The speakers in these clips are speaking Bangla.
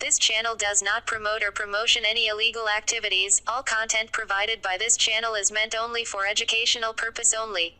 This channel does not promote or promotion any illegal activities. All content provided by this channel is meant only for educational purpose only.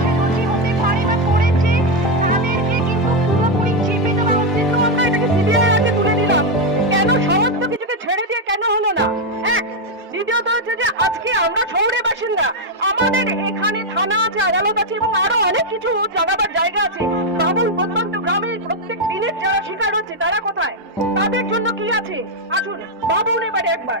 আজকে আমরা শহরে বাসিন্দা, আমাদের এখানে থানা আছে, আদালত আছে এবং আরো অনেক কিছু জানাবার জায়গা আছে। বাবুল প্রত্যন্ত গ্রামে প্রত্যেক দিনের যারা শিকার হচ্ছে তারা কোথায়, তাদের জন্য কি আছে? আসুন বাবুল এবারে একবার।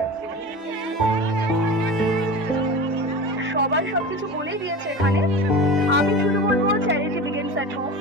সবাই সবকিছু বলে দিয়েছে এখানে, আমি শুধু বলবো চ্যারিটি বিগিনস এট হোম।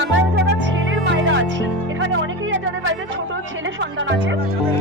আমরা যারা ছেলের মায়েরা আছি এখানে, অনেকেই যাদের বাড়িতে ছোট ছেলে সন্তান আছে,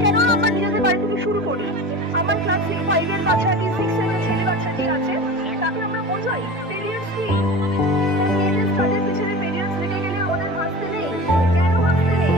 কেন আমরা নিজেদের বাড়ি থেকে শুরু করি। আমার ক্লাস 5 এর বাচ্চাটি, 6 7 ছেলে বাচ্চাটি আছে, তাকে আমরা বোঝাই পেরিয়ডস কি। তাদের পিছনে পেরিয়ডস লেগে গেলে ওদের হাসতে নেই, কেন হাসতে নেই?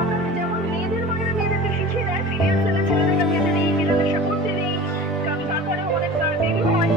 আমরা যেমন মেয়েদের মায়েরা মেয়েদেরকে শিখিয়ে দেয় পেরিয়ডস এলে ছেলেদেরকে মেয়েদের নেই, মেয়েদেরকে করতে নেই, তারপরে অনেক বেবি হয়,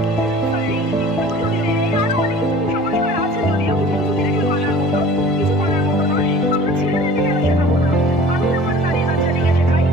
আরো অনেক কিছু সংস্কার আছে, যদিও কিছু দেখে মানার মতো, কিছু মানার মতো নয়। আমরা ছেলেদেরকে কেন শেখাবো না? আমি আমার নারী বাচ্চাটিকে শেখাই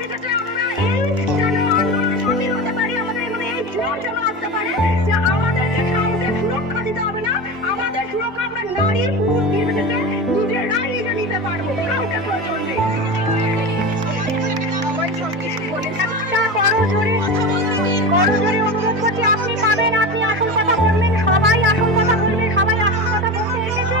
করজোড়ে অনুরোধ করছি, আপনি পাবেন, আপনি আসল কথা বলবেন, সবাই আসল কথা বলবে, সবাই আসল কথা বলতে এসেছে,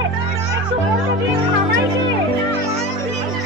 একটু বলতে দিন সবাইকে,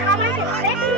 সবাইকে আরেকটু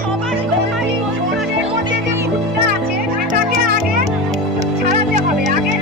সবার কথাই শোনানোর মধ্যে যে ভুলটা আছে সেটাকে আগে ছাড়াতে হবে, আগে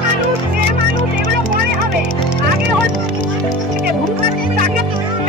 মানুষ মেয়ে মানুষ এগুলো পরে হবে, আগে হচ্ছে ভুল আছে তাকে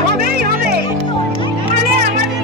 হবেই হবে, ফলে আমাদের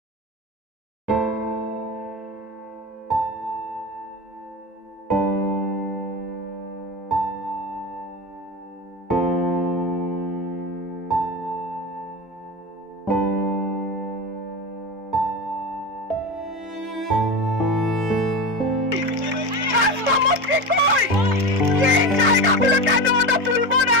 জায়গাগুলো কেন আমরা তুলবো না,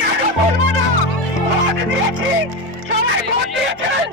কেন তুলবো না? ভোট দিয়েছি, সবাই ভোট দিয়েছেন,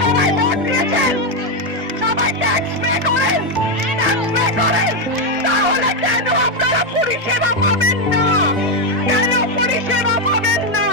সবাই ভোট দিয়েছেন, সবাই ট্যাক্স পে করেন, ট্যাক্স পে করেন, তাহলে কেন আপনারা পরিষেবা পাবেন না, কেন পরিষেবা পাবেন না?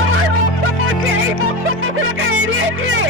আমার বক্তব্য হচ্ছে এই বক্তব্যগুলোকে এড়িয়ে দিয়ে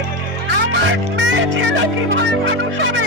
আমার মেয়ে ছেলে কিভাবে মানুষ হবে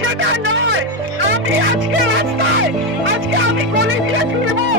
সেটা নয়। আমি আজকে রাস্তায়, আজকে আমি গলি দিয়ে ফিরবো,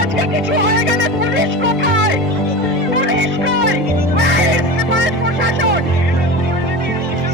আজকে কিছু হয়ে গেলে পুলিশ কোথায়, পুলিশ কই, প্রশাসন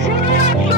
শুধুমাত্র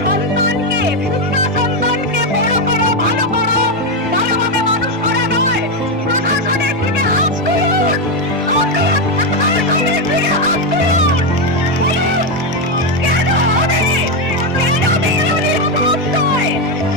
সন্তানকে, পুত্র সন্তানকে বড় করো, ভালো করো, ভালোভাবে মানুষ করা নয়। প্রশাসনের দিকে হাত তুলুন, প্রশাসনের দিকে হাত তুলুন। কেন হবে, কেন বিরোধী ভোট নয়,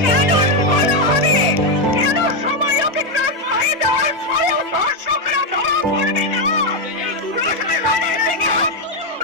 কেন বড় হবে, কেন সময় অতিক্রম হয়ে যাওয়ার পরেও দর্শকরা ধরা পড়বে না? প্রশাসনের দিকে হাত তুলুন,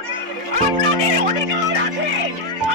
আপনাদের অধিকার আছে,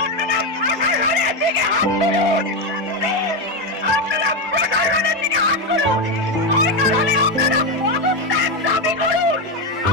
আপনারা প্রশাসনের দিকে হাত তুলুন, আপনারা প্রশাসনের দিকে হাত তুলুন, দরকার হলে আপনারা পদত্যাগ দাবি করুন,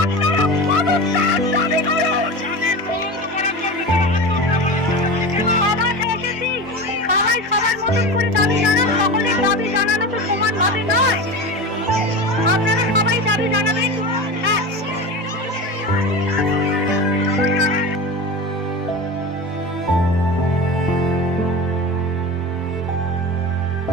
আপনারা পদত্যাগ দাবি করুন। সবাই এসেছি, সবাই সবার মতন করে দাবি জানান, সকলের দাবি জানানো তো সমানভাবে নয়, আপনারা সবাই দাবি জানাবেন। হ্যাঁ,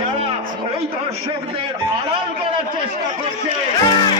যারা ওই দর্শকদের আড়াল করার চেষ্টা করছে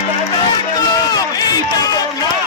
তাদের কোনো শাস্তি পাবো না,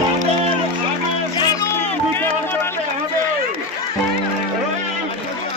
তাদের শাস্তির বিচার করতে হবে।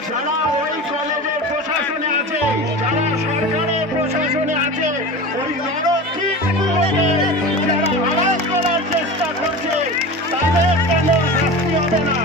যারা ওই কলেজের প্রশাসনে আছে, যারা সরকারের প্রশাসনে আছে, ওই নরকিঙ্কুরদের যারা আড়াল করার চেষ্টা করছে তাদের কেন শাস্তি হবে না?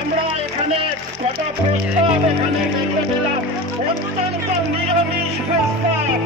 আমরা এখানে কটা প্রস্তাব এখানে দেখতে পেলাম, অত্যন্ত নিরামিষ প্রস্তাব।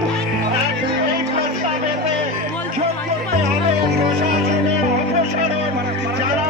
এই প্রস্তাবেতে যোগ করতে হবে প্রশাসনের অপসারণ, যারা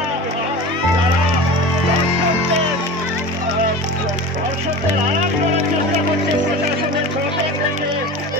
দর্শকদের আড়াল করার চেষ্টা করছে প্রশাসনের পদে থেকে,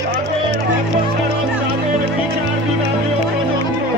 তাদের অপসারণ, তাদের বিচার বিভাগীয় তদন্ত।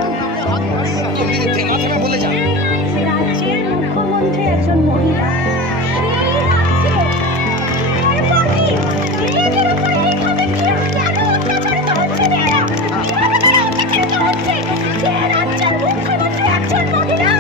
রাজ্যের মুখ্যমন্ত্রী একজন মহিলা, সেই রাজ্যে মেয়েদের উপর এইভাবে কেন অত্যাচারিত হচ্ছে মেয়েরা, কিভাবে তারা অত্যাচারিত হচ্ছে? যে রাজ্যের মুখ্যমন্ত্রী একজন মহিলা,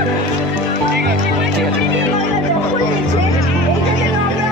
দখল নিচ্ছে, এইটা যেন আমরা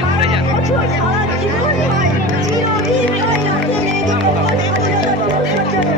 সারা বছর, সারা জীবন নয়, চিরদিন নয়, রাজ্যে মেয়েদের উপর স্বাধীনতা দিবসের জন্য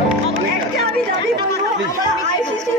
একটা আমি দাবি করবো, আমরা আইসিসি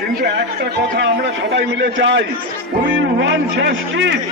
কিন্তু একটা কথা আমরা সবাই মিলে চাই, we want justice,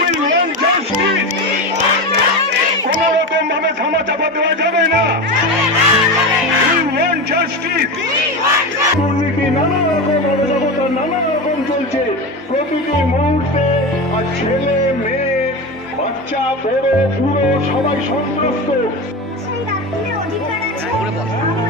we want justice. ধামা চাপা দেওয়া যাবে না। We want justice. দুর্নীতি নানা রকম অরাজকতা নানা রকম চলছে প্রতিটি মুহূর্তে, আর ছেলে মেয়ে বাচ্চা বড় বুড়ো সবাই সন্ত্রস্ত। সেই রাত্রির অধিকার আছে